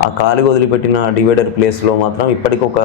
ఆ ఖాళీ వదిలిపెట్టిన డివైడర్ ప్లేస్లో మాత్రం ఇప్పటికి ఒక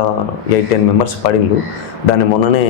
8-10 మెంబర్స్ పడిండ్రు. దాన్ని మొన్ననే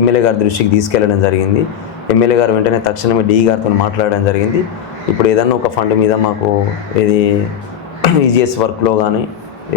ఎమ్మెల్యే గారి దృష్టికి తీసుకెళ్లడం జరిగింది. ఎమ్మెల్యే గారు వెంటనే తక్షణమే డిఈ గారితో మాట్లాడడం జరిగింది. ఇప్పుడు ఏదన్నా ఒక ఫండ్ మీద మాకు ఇది ఈజీఎస్ వర్క్లో కానీ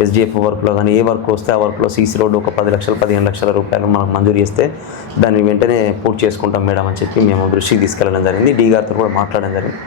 ఎస్డిఎఫ్ వర్క్లో కానీ ఏ వర్క్ వస్తే ఆ వర్క్లో సీసీ రోడ్డు ఒక 10 లక్షలు 15 లక్షల రూపాయలు మనకు మంజూరు చేస్తే దాన్ని వెంటనే పూర్తి చేసుకుంటాం మేడం అని చెప్పి మేము దృష్టికి తీసుకెళ్ళడం జరిగింది. డీ గారితో కూడా మాట్లాడడం జరిగింది.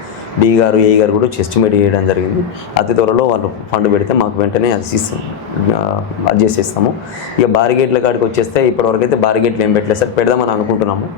డీ గారు ఏఈ గారు కూడా ఎస్టిమేట్ చేయడం జరిగింది. అతి త్వరలో వాళ్ళు ఫండ్ పెడితే మాకు వెంటనే అది చేసేస్తాము. ఇక బారిగేట్ల కాడికి వచ్చేస్తే ఇప్పటివరకు అయితే బారిగేట్లు ఏం పెట్టలేదు సార్. పెడదామని అనుకుంటున్నాము,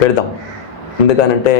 పెడదాం. ఎందుకనంటే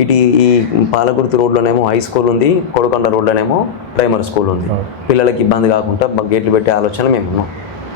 ఇటు ఈ పాలకుర్తి రోడ్లోనేమో హై స్కూల్ ఉంది, కొడకొండ రోడ్లోనేమో ప్రైమరీ స్కూల్ ఉంది. పిల్లలకి ఇబ్బంది కాకుండా గేట్లు పెట్టే ఆలోచన మేము ఉన్నాం,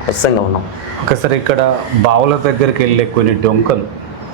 ఖచ్చితంగా ఉన్నాం. ఒకసారి ఇక్కడ బావుల దగ్గరికి వెళ్ళే కొన్ని డొంకలు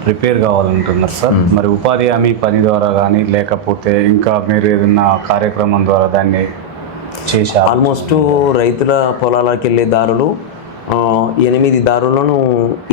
రిపేర్ కావాలంటున్నారు సార్. మరి ఉపాధి హామీ పని ద్వారా కానీ లేకపోతే ఇంకా మీరు ఏదైనా కార్యక్రమం ద్వారా దాన్ని చేసి ఆల్మోస్ట్ రైతుల పొలాలకు వెళ్ళే దారులు 8 దారులను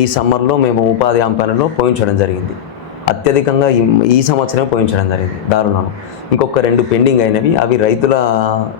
ఈ సమ్మర్లో మేము ఉపాధి హామీ పనిలో పోయించడం జరిగింది. అత్యధికంగా ఈ సంవత్సరమే పోయించడం జరిగింది దారులను. ఇంకొక 2 పెండింగ్ అయినవి. అవి రైతుల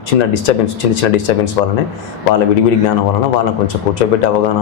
చిన్న డిస్టర్బెన్స్ వల్లనే, వాళ్ళ విడివిడి జ్ఞానం వలన వాళ్ళని కొంచెం కూర్చోబెట్టి అవగాహన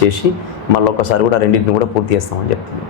చేసి మళ్ళీ ఒకసారి కూడా 2టిని కూడా పూర్తి చేస్తామని చెప్తున్నాం.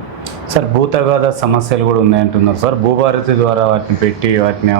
సార్, భూతగాథ సమస్యలు కూడా ఉన్నాయంటున్నారు సార్. భూభారతి ద్వారా వాటిని పెట్టి వాటిని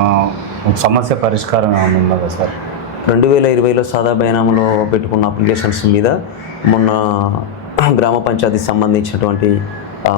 సమస్య పరిష్కారం ఏమైనా ఉన్నదా సార్? 2020లో సాదా బైనాములో పెట్టుకున్న అప్లికేషన్స్ మీద మొన్న గ్రామ పంచాయతీకి సంబంధించినటువంటి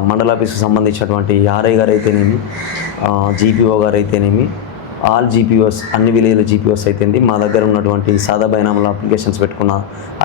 మండల ఆఫీస్కి సంబంధించినటువంటి ఆర్ఐ గారు అయితేనేమి, జీపీఓ గారు అయితేనేమి, ఆల్ జీపీఓస్ అన్ని విలేజ్ల జీపీఓస్ అయితేంది మా దగ్గర ఉన్నటువంటి సాదా బైనాముల అప్లికేషన్స్ పెట్టుకున్న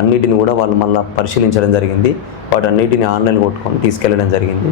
అన్నిటిని కూడా వాళ్ళు మళ్ళీ పరిశీలించడం జరిగింది. వాటన్నిటిని ఆన్లైన్ కొట్టుకొని తీసుకెళ్ళడం జరిగింది.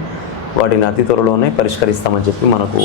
వాటిని అతి త్వరలోనే పరిష్కరిస్తామని చెప్పి మనకు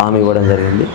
హామీ ఇవ్వడం జరిగింది.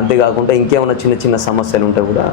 అంతేకాకుండా ఇంకేమైనా చిన్న సమస్యలు ఉంటే కూడా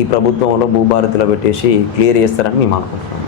ఈ ప్రభుత్వంలో భూభారతిలో పెట్టేసి క్లియర్ చేస్తారని మేము అనుకుంటున్నాం.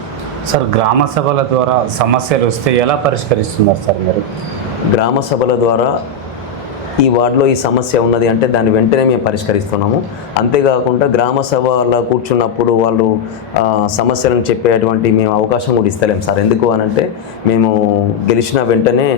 సార్, గ్రామ సభల ద్వారా సమస్యలు వస్తే ఎలా పరిష్కరిస్తున్నారు సార్ మీరు? గ్రామ సభల ద్వారా ఈ వార్డులో ఈ సమస్య ఉన్నది అంటే దాన్ని వెంటనే మేము పరిష్కరిస్తున్నాము. అంతేకాకుండా గ్రామ సభలో కూర్చున్నప్పుడు వాళ్ళు సమస్యలను చెప్పేటువంటి మేము అవకాశం కూడా ఇస్తలేము సార్. ఎందుకు అనంటే మేము గెలిచిన వెంటనే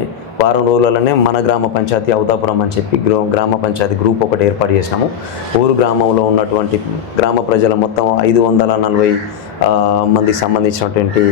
వారం రోజులలోనే మన గ్రామ పంచాయతీ అవతాపురం అని చెప్పి గ్రామ పంచాయతీ గ్రూప్ ఒకటి ఏర్పాటు చేసినాము. ఊరు గ్రామంలో ఉన్నటువంటి గ్రామ ప్రజల మొత్తం 540 మందికి సంబంధించినటువంటి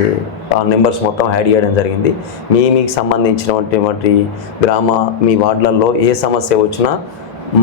నెంబర్స్ మొత్తం యాడ్ చేయడం జరిగింది. మీకు సంబంధించినటువంటి మీ వార్డులలో ఏ సమస్య వచ్చినా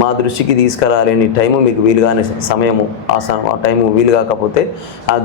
మా దృష్టికి తీసుకురాలేని టైము మీకు వీలుగానే సమయము ఆ టైము వీలు కాకపోతే ఆ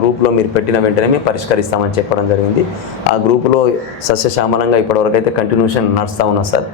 గ్రూప్లో మీరు పెట్టిన వెంటనే మేము పరిష్కరిస్తామని చెప్పడం జరిగింది. ఆ గ్రూపులో సస్యశ్యామలంగా ఇప్పటివరకు అయితే కంటిన్యూషన్ నడుస్తూ ఉన్నా సార్.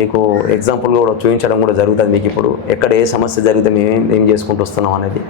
మీకు ఎగ్జాంపుల్ కూడా చూపించడం కూడా జరుగుతుంది. మీకు ఇప్పుడు ఎక్కడ ఏ సమస్య జరిగితే మేము ఏం చేసుకుంటూ వస్తున్నాం అనేది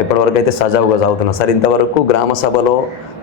ఇప్పటివరకు అయితే సజావుగా సాగుతున్నాం సార్. ఇంతవరకు గ్రామ సభలో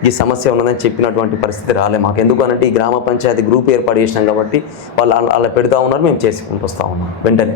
ఈ సమస్య ఉన్నదని చెప్పినటువంటి పరిస్థితి రాలే మాకు. ఎందుకు అనంటే ఈ గ్రామ పంచాయతీ గ్రూప్ ఏర్పాటు చేసినాం కాబట్టి వాళ్ళు అలా పెడతా ఉన్నారు, మేము చేసుకుంటూ వస్తూ ఉన్నాం వెంటనే.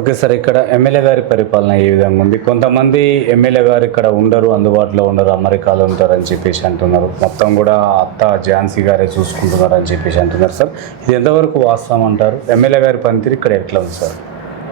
ఓకే సార్, ఇక్కడ ఎమ్మెల్యే గారి పరిపాలన ఏ విధంగా ఉంది? కొంతమంది ఎమ్మెల్యే గారు ఇక్కడ ఉండరు, అందుబాటులో ఉండరు, అమెరికాలో ఉంటారని చెప్పేసి అంటున్నారు. మొత్తం కూడా అత్త ఝాన్సీ గారే చూసుకుంటున్నారు అని చెప్పేసి అంటున్నారు సార్. ఇది ఎంతవరకు వాస్తవం అంటారు? ఎమ్మెల్యే గారి పనితీరు ఇక్కడ ఎట్లా ఉంది సార్?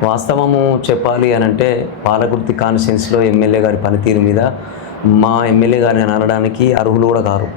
వాస్తవము చెప్పాలి అని అంటే పాలకుర్తి కాన్స్టిట్యున్సీలో ఎమ్మెల్యే గారి పనితీరు మీద మా ఎమ్మెల్యే గారిని అనడానికి అర్హులు కూడా కారు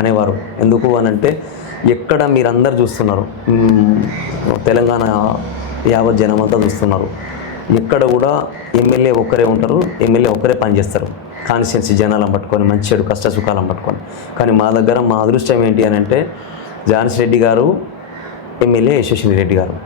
అనేవారు. ఎందుకు అనంటే ఎక్కడ మీరందరూ చూస్తున్నారు, తెలంగాణ యావత్ జనమంతా చూస్తున్నారు, ఎక్కడ కూడా ఎమ్మెల్యే ఒక్కరే ఉంటారు, ఎమ్మెల్యే ఒక్కరే పనిచేస్తారు కాన్స్టిట్యున్సీ జనాలను పట్టుకొని, మంచి చెడు కష్ట సుఖాలను పట్టుకొని. కానీ మా దగ్గర మా అదృష్టం ఏంటి అని అంటే ఝాన్సీ రెడ్డి గారు, ఎమ్మెల్యే యశస్విని రెడ్డి గారు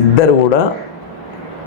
ఇద్దరు కూడా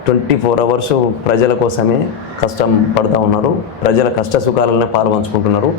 24 hours ప్రజల కోసమే కష్టం పడుతూ ఉన్నారు, ప్రజల కష్ట సుఖాలనే పాల్పంచుకుంటున్నారు.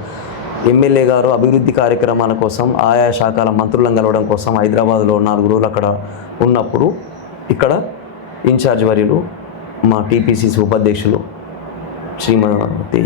ఎమ్మెల్యే గారు అభివృద్ధి కార్యక్రమాల కోసం ఆయా శాఖల మంత్రులను కలవడం కోసం హైదరాబాద్లో 4 రోజులు అక్కడ ఉన్నప్పుడు ఇక్కడ ఇన్ఛార్జ్ వర్యులు మా టీపీసీసీ ఉపాధ్యక్షులు శ్రీమతి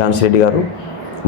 ఝాన్సీ రెడ్డి గారు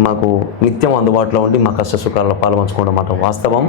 మాకు నిత్యం అందుబాటులో ఉండి మా కష్ట సుఖాలలో పాల్పంచుకోవడం మాట వాస్తవం.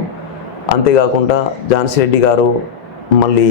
అంతేకాకుండా ఝాన్సీ రెడ్డి గారు మళ్ళీ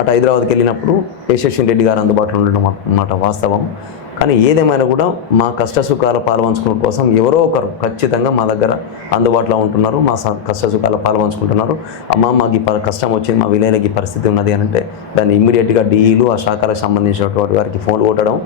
అటు హైదరాబాద్కి వెళ్ళినప్పుడు యశస్విని రెడ్డి గారు అందుబాటులో ఉండడం మాట వాస్తవం. కానీ ఏదేమైనా కూడా మా కష్ట సుఖాల పాల్పంచుకోవడం కోసం ఎవరో ఒకరు ఖచ్చితంగా మా దగ్గర అందుబాటులో ఉంటున్నారు, మా కష్ట సుఖాల పాల్పంచుకుంటున్నారు. అమ్మ మాకు ఈ కష్టం వచ్చింది, మా విలేజ్కి ఈ పరిస్థితి ఉన్నది అని అంటే దాన్ని ఇమ్మీడియట్గా డీఈలు ఆ శాఖలకు సంబంధించినటువంటి వారికి ఫోన్లు కొట్టడం,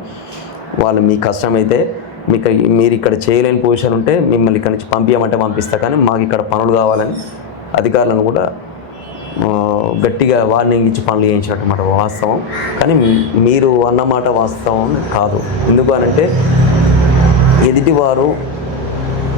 వాళ్ళు మీ కష్టమైతే మీరు ఇక్కడ చేయలేని పొజిషన్ ఉంటే మిమ్మల్ని ఇక్కడి నుంచి పంపించమంటే పంపిస్తా, కానీ మాకు ఇక్కడ పనులు కావాలని అధికారులను కూడా గట్టిగా వార్నింగ్ ఇచ్చి పనులు చేయించినట్టు వాస్తవం. కానీ మీరు అన్నమాట వాస్తవం కాదు. ఎందుకు అనంటే ఎదుటివారు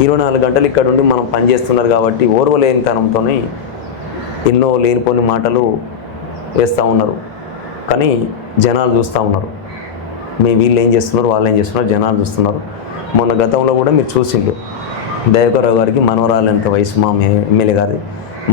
24 గంటలు ఇక్కడ ఉండి మనం పనిచేస్తున్నారు కాబట్టి ఓర్వలేనితనంతో ఎన్నో లేనిపోని మాటలు వేస్తూ ఉన్నారు. కానీ జనాలు చూస్తూ ఉన్నారు, వీళ్ళు ఏం చేస్తున్నారు, వాళ్ళు ఏం చేస్తున్నారు, జనాలు చూస్తున్నారు. మొన్న గతంలో కూడా మీరు చూసిండ్రు దయాకర్రావు గారికి మనవరాలంత వయసు మా ఎమ్మెల్యే గారి.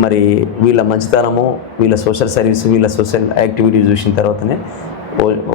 మరి వీళ్ళ మంచితనము, వీళ్ళ సోషల్ సర్వీస్, వీళ్ళ సోషల్ యాక్టివిటీ చూసిన తర్వాతనే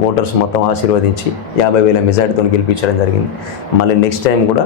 ఓటర్స్ మొత్తం ఆశీర్వదించి 50,000 మెజార్టీతో గెలిపించడం జరిగింది. మళ్ళీ నెక్స్ట్ టైం కూడా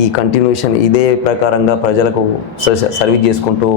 ఈ కంటిన్యూషన్ ఇదే ప్రకారంగా ప్రజలకు సర్వీస్ చేసుకుంటూ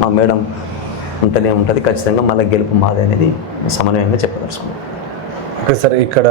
మా మేడం ఉంటూనే ఉంటుంది. ఖచ్చితంగా మళ్ళీ గెలుపు మాదే అనేది సమన్వయంగా చెప్పదలుచుకున్నాం. ఓకే సార్, ఇక్కడ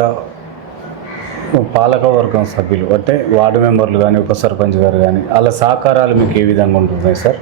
పాలకవర్గం సభ్యులు అంటే వార్డు మెంబర్లు కానీ ఉప సర్పంచ్ గారు కానీ వాళ్ళ సహకారాలు మీకు ఏ విధంగా ఉంటున్నాయి సార్?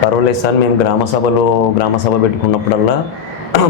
పర్వాలేదు సార్. మేము గ్రామ సభ పెట్టుకున్నప్పుడల్లా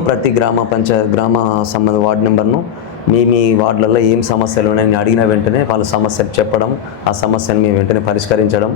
ప్రతి గ్రామ సంబంధ వార్డు మెంబర్ను మీ వార్డులలో ఏం సమస్యలు ఉన్నాయని అడిగిన వెంటనే వాళ్ళ సమస్యలు చెప్పడం, ఆ సమస్యను మేము వెంటనే పరిష్కరించడం.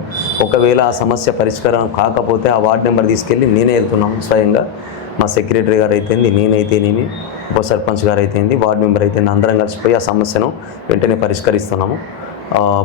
ఒకవేళ ఆ సమస్య పరిష్కారం కాకపోతే ఆ వార్డు నెంబర్ తీసుకెళ్ళి నేనే వెళ్తున్నాం స్వయంగా. మా సెక్రటరీ గారు అయితేంది, నేనైతేనేమి, ఉప సర్పంచ్ గారు అయితేంది, వార్డు మెంబర్ అయితే అందరం కలిసిపోయి ఆ సమస్యను వెంటనే పరిష్కరిస్తున్నాము.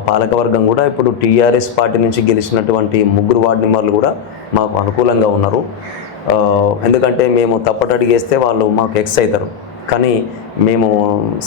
పాలకవర్గం కూడా ఇప్పుడు టీఆర్ఎస్ పార్టీ నుంచి గెలిచినటువంటి 3 వార్డు మెంబర్లు కూడా మాకు అనుకూలంగా ఉన్నారు. ఎందుకంటే మేము తప్పటడిగేస్తే వాళ్ళు మాకు ఎక్స్ అవుతారు, కానీ మేము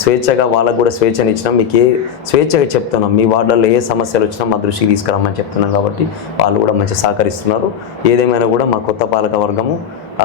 స్వేచ్ఛగా వాళ్ళకు కూడా స్వేచ్ఛని ఇచ్చినాం. మీకు స్వేచ్ఛగా చెప్తున్నాం, మీ వార్డుల్లో ఏ సమస్యలు వచ్చినా మా దృష్టికి తీసుకురమ్మని చెప్తున్నాం. కాబట్టి వాళ్ళు కూడా మంచి సహకరిస్తున్నారు. ఏదేమైనా కూడా మా కొత్త పాలక వర్గము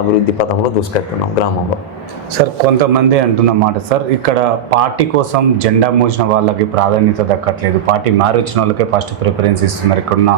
అభివృద్ధి పథంలో దూసుకెళ్తున్నాం గ్రామంలో. సార్, కొంతమంది అంటున్నమాట సార్, ఇక్కడ పార్టీ కోసం జెండా మోసిన వాళ్ళకి ప్రాధాన్యత దక్కట్లేదు, పార్టీ మారి వచ్చిన వాళ్ళకే ఫస్ట్ ప్రిఫరెన్స్ ఇస్తున్నారు ఇక్కడున్న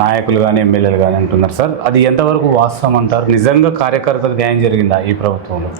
నాయకులు కానీ ఎమ్మెల్యేలు కానీ అంటున్నారు సార్. అది ఎంతవరకు వాస్తవం అంటారు? నిజంగా కార్యకర్తలకు న్యాయం జరిగిందా ఈ ప్రభుత్వంలో?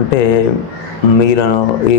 అంటే మీరు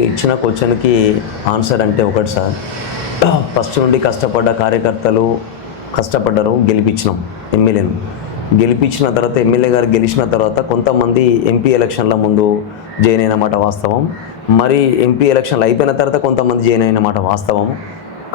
ఇచ్చిన క్వశ్చన్కి ఆన్సర్ అంటే ఒకటి సార్, ఫస్ట్ నుండి కష్టపడ్డ కార్యకర్తలు కష్టపడ్డారు, గెలిపించినాం ఎమ్మెల్యేను. గెలిపించిన తర్వాత ఎమ్మెల్యే గారు గెలిచిన తర్వాత కొంతమంది ఎంపీ ఎలక్షన్ల ముందు జాయిన్ అయిన మాట వాస్తవం. మరి ఎంపీ ఎలక్షన్లు అయిపోయిన తర్వాత కొంతమంది జాయిన్ అయిన మాట వాస్తవం.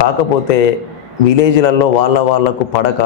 కాకపోతే విలేజ్లలో వాళ్ళకు పడక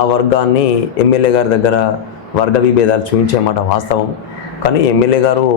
ఆ వర్గాన్ని ఎమ్మెల్యే గారి దగ్గర వర్గ విభేదాలు చూపించే మాట వాస్తవం. కానీ ఎమ్మెల్యే గారు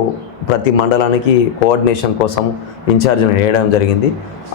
ప్రతి మండలానికి కోఆర్డినేషన్ కోసం ఇన్ఛార్జ్ని వేయడం జరిగింది.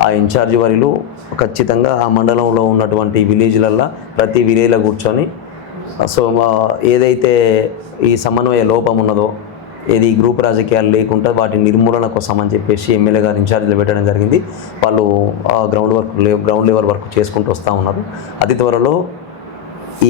ఆ ఇన్ఛార్జ్ వారిలు ఖచ్చితంగా ఆ మండలంలో ఉన్నటువంటి విలేజ్లల్లో ప్రతి విలేజ్లో కూర్చొని ఏదైతే ఈ సమన్వయ లోపం ఉన్నదో, ఏది గ్రూప్ రాజకీయాలు లేకుండా వాటి నిర్మూలన కోసం అని చెప్పేసి ఎమ్మెల్యే గారు ఇన్ఛార్జ్లు పెట్టడం జరిగింది. వాళ్ళు గ్రౌండ్ లెవెల్ వర్క్ చేసుకుంటూ వస్తూ ఉన్నారు. అతి త్వరలో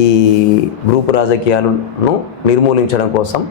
ఈ గ్రూపు రాజకీయాలను నిర్మూలించడం కోసం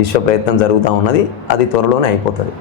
విశ్వ ప్రయత్నం జరుగుతూ ఉన్నది. అది త్వరలోనే అయిపోతుంది.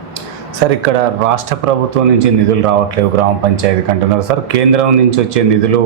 సార్ ఇక్కడ రాష్ట్ర ప్రభుత్వం నుంచి నిధులు రావట్లేవు గ్రామ పంచాయతీకి అంటున్నారు సార్. కేంద్రం నుంచి వచ్చే నిధులు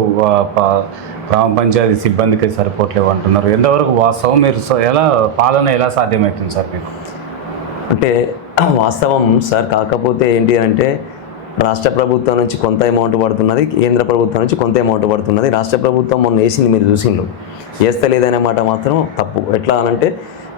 గ్రామ పంచాయతీ సిబ్బందికి సరిపోవట్లేవు అంటున్నారు. ఎంతవరకు వాస్తవం? మీరు ఎలా పాలన ఎలా సాధ్యమవుతుంది సార్ మీకు? అంటే వాస్తవం సార్. కాకపోతే ఏంటి అంటే రాష్ట్ర ప్రభుత్వం నుంచి కొంత అమౌంట్ పడుతున్నది, కేంద్ర ప్రభుత్వం నుంచి కొంత అమౌంట్ పడుతున్నది. రాష్ట్ర ప్రభుత్వం మొన్న వేసింది, మీరు చూసిండ్రు. వేస్తలేదనే మాట మాత్రం తప్పు. ఎట్లా అనంటే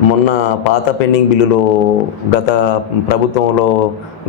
మొన్న పాత పెండింగ్ బిల్లులు గత ప్రభుత్వంలో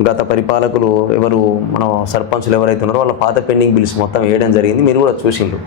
గత పరిపాలకులు ఎవరు మన సర్పంచులు ఎవరైతే ఉన్నారో వాళ్ళ పాత పెండింగ్ బిల్స్ మొత్తం వేయడం జరిగింది. మీరు కూడా చూసిండ్రు.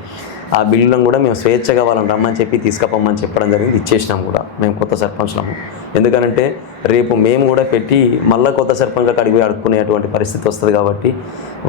ఆ బిల్లులను కూడా మేము స్వేచ్ఛగా వాళ్ళని రమ్మని చెప్పి తీసుకుపోమని చెప్పడం జరిగింది. ఇచ్చేసినాం కూడా మేము కొత్త సర్పంచ్లము. ఎందుకనంటే రేపు మేము కూడా పెట్టి మళ్ళీ కొత్త సర్పంచ్లకు అడిగి అడుక్కునేటువంటి పరిస్థితి వస్తుంది. కాబట్టి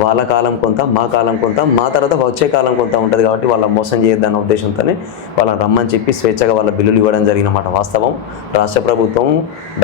వాళ్ళ కాలం కొంత, మా కాలం కొంత, మా తర్వాత వచ్చే కాలం కొంత ఉంటుంది. కాబట్టి వాళ్ళ మోసం చేయొద్దన్న ఉద్దేశంతోనే వాళ్ళని రమ్మని చెప్పి స్వేచ్ఛగా వాళ్ళ బిల్లులు ఇవ్వడం జరిగినమాట వాస్తవం. రాష్ట్ర ప్రభుత్వం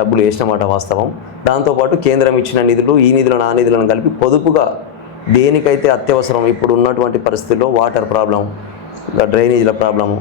డబ్బులు వేసినమాట వాస్తవం. దాంతోపాటు కేంద్రం ఇచ్చిన నిధులు, ఈ నిధులను, ఆ నిధులను కలిపి పొదుపుగా దేనికైతే అత్యవసరం, ఇప్పుడు ఉన్నటువంటి పరిస్థితుల్లో వాటర్ ప్రాబ్లం, డ్రైనేజీల ప్రాబ్లము,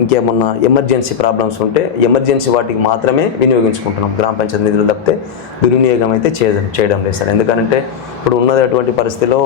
ఇంకేమన్నా ఎమర్జెన్సీ ప్రాబ్లమ్స్ ఉంటే ఎమర్జెన్సీ వాటికి మాత్రమే వినియోగించుకుంటున్నాం. గ్రామ పంచాయతీ నిధులు తప్పితే దుర్వినియోగం అయితే చేయడం లేదు సార్. ఎందుకంటే ఇప్పుడు ఉన్నటువంటి పరిస్థితిలో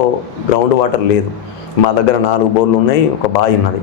గ్రౌండ్ వాటర్ లేదు. మా దగ్గర 4 బోర్లు ఉన్నాయి, ఒక బావి ఉన్నది.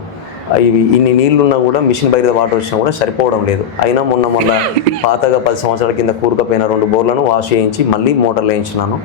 ఇవి ఇన్ని నీళ్లున్నా కూడా మిషన్ బయట వాటర్ వచ్చినా కూడా సరిపోవడం లేదు. అయినా మొన్న పాతగా 10 సంవత్సరాల కింద కూరుకపోయిన 2 బోర్లను వాష్ చేయించి మళ్ళీ మోటార్లు వేయించినాను.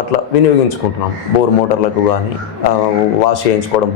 అట్లా వినియోగించుకుంటున్నాం. బోర్ మోటార్లకు కానీ వాష్ చేయించుకోవడం,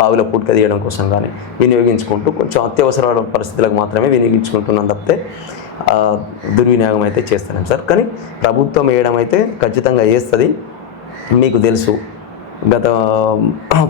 బావిలో పుట్టుక తీయడం కోసం కానీ వినియోగించుకుంటూ కొంచెం అత్యవసరమైన పరిస్థితులకు మాత్రమే వినియోగించుకుంటున్నాం తప్పితే దుర్వినియోగం అయితే చేస్తున్నాం సార్. కానీ ప్రభుత్వం వేయడం అయితే ఖచ్చితంగా వేస్తుంది. మీకు తెలుసు గత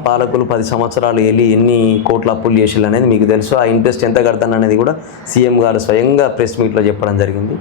పాలకులు 10 సంవత్సరాలు వెళ్ళి ఎన్ని కోట్ల అప్పులు చేసిళ్ళు అనేది మీకు తెలుసు. ఆ ఇంట్రెస్ట్ ఎంత కడతాను అనేది కూడా సీఎం గారు స్వయంగా ప్రెస్ మీట్లో చెప్పడం జరిగింది.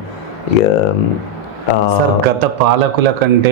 సార్ గత పాలకుల కంటే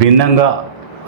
భిన్నంగా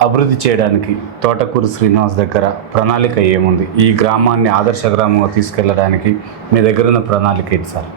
అభివృద్ధి చేయడానికి తోటకూరు శ్రీనివాస్ దగ్గర ప్రణాళిక ఏముంది? ఈ గ్రామాన్ని ఆదర్శ గ్రామంగా తీసుకెళ్ళడానికి మీ దగ్గర ఉన్న ప్రణాళిక ఏంటి సార్?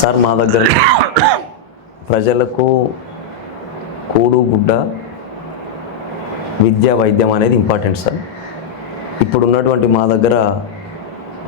సార్ మా దగ్గర ప్రజలకు కూడు గుడ్డ, విద్య, వైద్యం అనేది ఇంపార్టెంట్ సార్. ఇప్పుడు ఉన్నటువంటి మా దగ్గర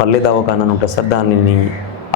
పల్లె దవాఖానా అని ఉంటుంది సార్. దానిని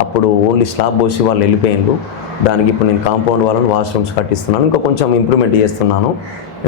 అప్పుడు ఓన్లీ స్లాబ్ పోసి వాళ్ళు వెళ్ళిపోయిండ్రు. దానికి ఇప్పుడు నేను కాంపౌండ్ వాళ్ళని వాష్రూమ్స్ కట్టిస్తున్నాను. ఇంకా కొంచెం ఇంప్రూవ్మెంట్ చేస్తున్నాను.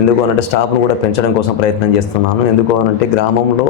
ఎందుకు అనంటే స్టాఫ్ను కూడా పెంచడం కోసం ప్రయత్నం చేస్తున్నాను. ఎందుకు అనంటే గ్రామంలో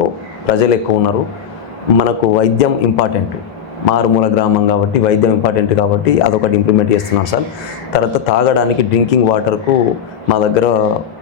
ప్రజలు ఎక్కువ ఉన్నారు. మనకు వైద్యం ఇంపార్టెంట్. మారుమూల గ్రామం కాబట్టి వైద్యం ఇంపార్టెంట్ కాబట్టి అదొకటి ఇంప్లిమెంట్ చేస్తున్నాను సార్. తర్వాత తాగడానికి డ్రింకింగ్ వాటర్కు మా దగ్గర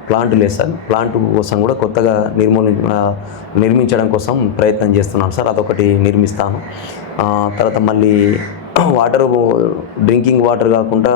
ప్లాంట్ లేదు సార్. ప్లాంట్ కోసం కూడా కొత్తగా నిర్మించడం కోసం ప్రయత్నం చేస్తున్నాను సార్. అదొకటి నిర్మిస్తాను. తర్వాత మళ్ళీ వాటర్, డ్రింకింగ్ వాటర్ కాకుండా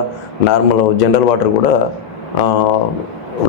నార్మల్ జనరల్ వాటర్ కూడా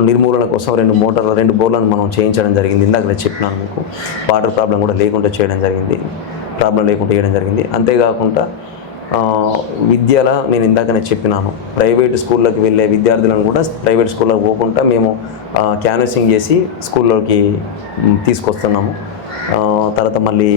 నిర్మూలన కోసం 2 బోర్లను మనం చేయించడం జరిగింది. ఇందాక చెప్పినాను మీకు. వాటర్ ప్రాబ్లం కూడా లేకుండా చేయడం జరిగింది. అంతేకాకుండా విద్యలో నేను ఇందాకనే చెప్పినాను, ప్రైవేట్ స్కూళ్ళకి వెళ్ళే విద్యార్థులను కూడా ప్రైవేట్ స్కూళ్ళకి పోకుండా మేము క్యాన్వసింగ్ చేసి స్కూల్లోకి తీసుకొస్తున్నాము. తర్వాత మళ్ళీ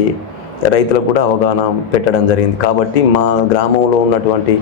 రైతులకు కూడా అవగాహన పెట్టడం జరిగింది. కాబట్టి మా గ్రామంలో ఉన్నటువంటి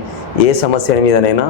ఏ సమస్య మీదనైనా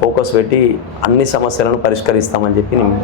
ఫోకస్ పెట్టి అన్ని సమస్యలను పరిష్కరిస్తామని చెప్పి నేను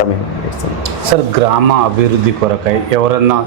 సమయం చేస్తున్నాను సార్. గ్రామ అభివృద్ధి కొరకై ఎవరన్నా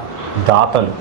దాతలు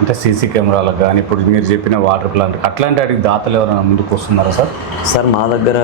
అంటే సీసీ కెమెరాలకు కానీ ఇప్పుడు మీరు చెప్పిన వాటర్ ప్లాంట్ అట్లాంటి వాటికి దాతలు ఎవరైనా ముందుకు వస్తున్నారా సార్? సార్ మా దగ్గర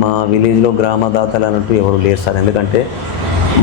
మా విలేజ్లో గ్రామ దాతలు అన్నట్టు ఎవరు లేరు సార్. ఎందుకంటే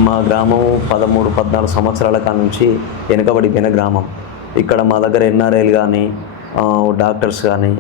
మా గ్రామం 13-14 సంవత్సరాల కాడ నుంచి వెనుకబడిపోయిన గ్రామం. ఇక్కడ మా దగ్గర ఎన్ఆర్ఐలు కానీ డాక్టర్స్ కానీ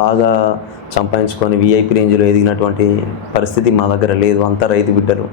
బాగా సంపాదించుకొని విఐపి రేంజ్లో ఎదిగినటువంటి పరిస్థితి మా దగ్గర లేదు. అంతా రైతు బిడ్డలు,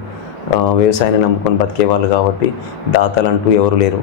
వ్యవసాయాన్ని నమ్ముకొని బతికే వాళ్ళు. కాబట్టి దాతలు అంటూ ఎవరు లేరు.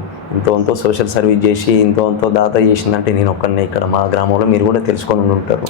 ఎంతో సోషల్ సర్వీస్ చేసి ఎంతో దాత చేసిందంటే నేను ఒక్కనే ఇక్కడ మా గ్రామంలో. మీరు కూడా తెలుసుకొని ఉంటారు.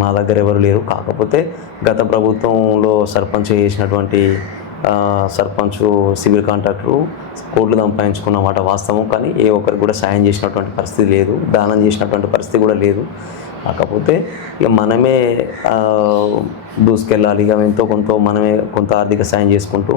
మా దగ్గర ఎవరు లేరు. కాకపోతే గత ప్రభుత్వంలో సర్పంచ్ చేసినటువంటి సర్పంచ్ సివిల్ కాంట్రాక్టరు కోట్లు సంపాదించుకున్న మాట వాస్తవం. కానీ ఏ ఒక్కరికి కూడా సాయం చేసినటువంటి పరిస్థితి లేదు, దానం చేసినటువంటి పరిస్థితి కూడా లేదు. కాకపోతే ఇక మనమే దూసుకెళ్ళాలి. ఇక మనమే కొంత ఆర్థిక సాయం చేసుకుంటూ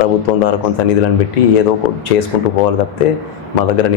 ప్రభుత్వం ద్వారా కొంత నిధులను పెట్టి ఏదో చేసుకుంటూ పోవాలి తప్పితే మా దగ్గర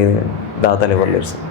దాతలు ఎవరు లేరు సార్.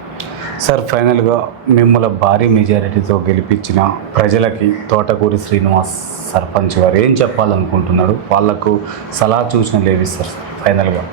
సార్ ఫైనల్గా మిమ్మల్ని భారీ మెజారిటీతో గెలిపించిన ప్రజలకి తోటకూరి శ్రీనివాస్ సర్పంచ్ గారు ఏం చెప్పాలనుకుంటున్నాడు, వాళ్లకు సలహా సూచనలు ఏవి సార్ ఫైనల్గా?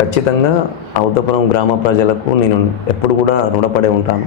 ఖచ్చితంగా అవతపురం గ్రామ ప్రజలకు నేను ఎప్పుడు కూడా రుణపడే ఉంటాను.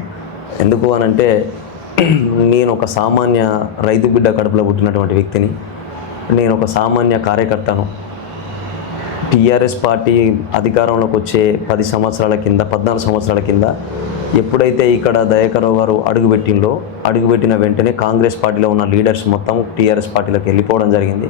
ఎందుకు అనంటే నేను ఒక సామాన్య రైతు బిడ్డ కడుపులో పుట్టినటువంటి వ్యక్తిని, నేను ఒక సామాన్య కార్యకర్తను. టీఆర్ఎస్ పార్టీ అధికారంలోకి వచ్చే 10 సంవత్సరాల కింద 14 సంవత్సరాల కింద ఎప్పుడైతే ఇక్కడ దయాకర్రావు గారు అడుగుపెట్టిన వెంటనే కాంగ్రెస్ పార్టీలో ఉన్న లీడర్స్ మొత్తం టీఆర్ఎస్ పార్టీలోకి వెళ్ళిపోవడం జరిగింది.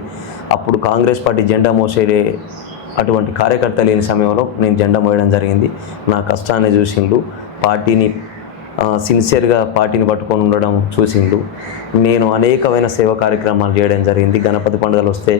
అప్పుడు కాంగ్రెస్ పార్టీ జెండా మోసే అటువంటి కార్యకర్త లేని సమయంలో నేను జెండా మోయడం జరిగింది. నా కష్టాన్ని చూసిండు, పార్టీని సిన్సియర్గా పార్టీని పట్టుకొని ఉండడం చూసిండు. నేను అనేకమైన సేవా కార్యక్రమాలు చేయడం జరిగింది. గణపతి పండుగలు వస్తే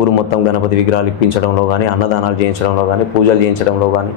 ఊరు మొత్తం గణపతి విగ్రహాలు ఇప్పించడంలో కానీ, అన్నదానాలు చేయించడంలో కానీ, పూజలు చేయించడంలో కానీ,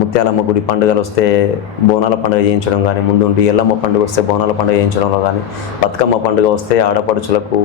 ముత్యాలమ్మ గుడి పండుగలు వస్తే బోనాల పండుగ చేయించడం కానీ, ముందుండి ఎల్లమ్మ పండుగ వస్తే బోనాల పండుగ చేయించడంలో కానీ, బతుకమ్మ పండుగ వస్తే ఆడపడుచులకు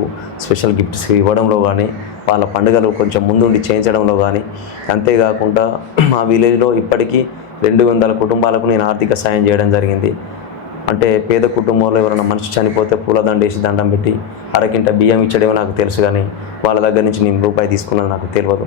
స్పెషల్ గిఫ్ట్స్ ఇవ్వడంలో కానీ, వాళ్ళ పండుగలు కొంచెం ముందుండి చేయించడంలో కానీ, అంతేకాకుండా మా విలేజ్లో ఇప్పటికీ 200 కుటుంబాలకు నేను ఆర్థిక సాయం చేయడం జరిగింది. అంటే పేద కుటుంబంలో ఎవరైనా మనిషి చనిపోతే పూలదండ వేసి దండం పెట్టి అరకింట బియ్యం ఇచ్చడేమో నాకు తెలుసు, కానీ వాళ్ళ దగ్గర నుంచి నేను రూపాయి తీసుకున్నది నాకు తెలియదు.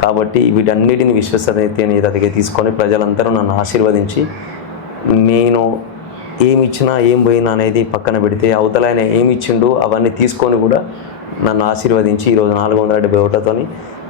కాబట్టి వీటన్నిటిని విశ్వసనీయతగా తీసుకొని ప్రజలందరూ నన్ను ఆశీర్వదించి, నేను ఏమి ఇచ్చినా ఏం పోయినా అనేది పక్కన పెడితే అవతల ఆయన ఏమి ఇచ్చిండు అవన్నీ తీసుకొని కూడా నన్ను ఆశీర్వదించి ఈరోజు 470 ఓట్లతో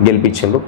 గెలిపించిండు.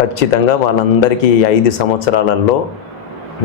ఖచ్చితంగా వాళ్ళందరికీ 5 సంవత్సరాలలో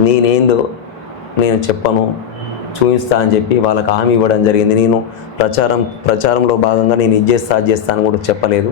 నేనేందో నేను చెప్పను, చూపిస్తా అని చెప్పి వాళ్ళకి హామీ ఇవ్వడం జరిగింది. నేను ప్రచారంలో భాగంగా నేను ఇది చేస్తా అని కూడా చెప్పలేదు.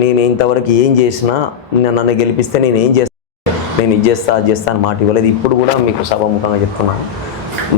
నేను ఇంతవరకు ఏం చేసినా నన్ను గెలిపిస్తే నేను ఏం చేస్తాను, నేను ఇది చేస్తా అది చేస్తా అని మాట ఇవ్వలేదు. ఇప్పుడు కూడా మీకు సభాముఖంగా చెప్తున్నాను,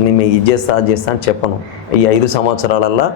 నేను మీకు ఇది చేస్తా అది చేస్తా అని చెప్పను. ఈ 5 సంవత్సరాలల్లో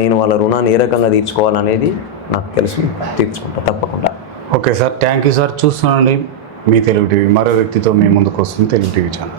నేను వాళ్ళ రుణాన్ని ఏ రకంగా తీర్చుకోవాలనేది నాకు తెలుసు, తీర్చుకుంటా తప్పకుండా. Okay sir, thank you sir. చూస్తున్నాండి మీ తెలుగు టీవీ. మరో వ్యక్తితో మీ ముందుకు వస్తుంది తెలుగు టీవీ ఛానల్.